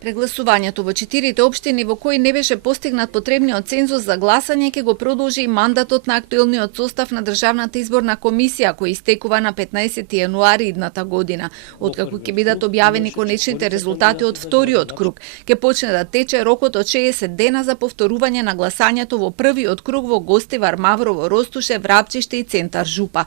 Прегласувањето во 4 општини во кои не беше постигнат потребниот цензус за гласање ќе го продолжи и мандатот на актуелниот состав на Државната изборна комисија, кој истекува на 15 јануари идната година. Откако ќе бидат објавени конечните резултати од вториот круг, ќе почне да тече рокот од 60 дена за повторување на гласањето во првиот круг во Гостивар, Маврово, Ростуше, Врапчиште и Центар Жупа.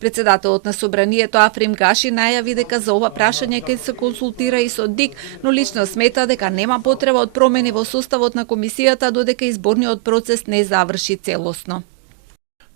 Председателот на Собранието Африм Гаши најави дека за ова прашање ќе се консултира и со ДИК, но лично смета дека нема потреба од промени во составот на комисијата додека изборниот процес не заврши целосно.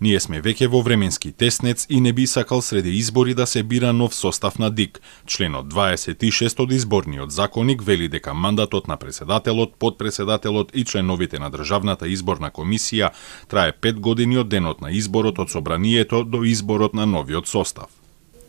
Ние сме веќе во временски теснец и не би сакал среде избори да се бира нов состав на ДИК. Членот 26 од изборниот законник вели дека мандатот на председателот, подпредседателот и членовите на Државната изборна комисија трае 5 години од денот на изборот од Собранието до изборот на новиот состав.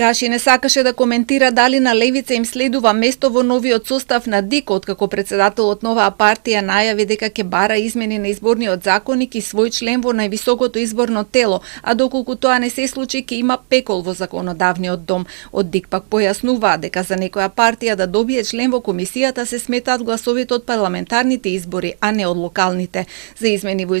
Гаши не сакаше да коментира дали на левица им следува место во новиот состав на ДИК, откако председателот на оваа партија најави дека ќе бара измени на изборниот законник и свој член во највисокото изборно тело, а доколку тоа не се случи ќе има пекол во законодавниот дом. Од ДИК пак појаснуваа дека за некоја партија да добие член во комисијата се сметаат гласовите од парламентарните избори, а не од локалните. За измени во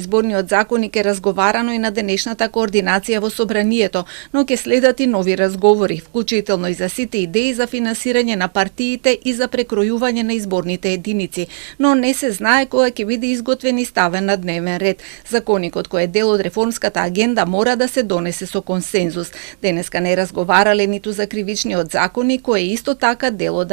изборниот законник е разговарано и на денешната координација во Собранието, но ќе следат и нови разговори, вклучително и за сите идеи за финансирање на партиите и за прекројување на изборните единици, но не се знае кога ќе биде изготвен и ставен на дневен ред. Законникот кој е дел од реформската агенда мора да се донесе со консензус. Денеска не разговарале ниту за кривичниот законник кој е исто така дел од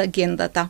агендата.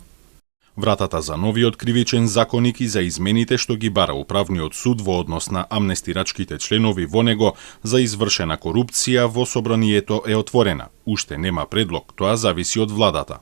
Вратата за новиот кривичен законник и за измените што ги бара управниот суд во однос на амнестирачките членови во него за извршена корупција во Собранието е отворена. Уште нема предлог, тоа зависи од владата.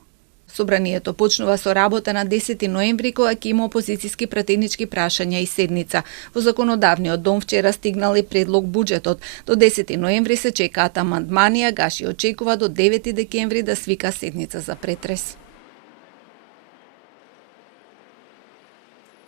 Собранието почнува со работа на 10 ноември кога ќе има опозициски пратенички прашања и седница. Во законодавниот дом вчера стигнал и предлог буџетот. До 10 ноември се чекаат амандмани, а Гаши очекува до 9 декември да свика седница за претрес.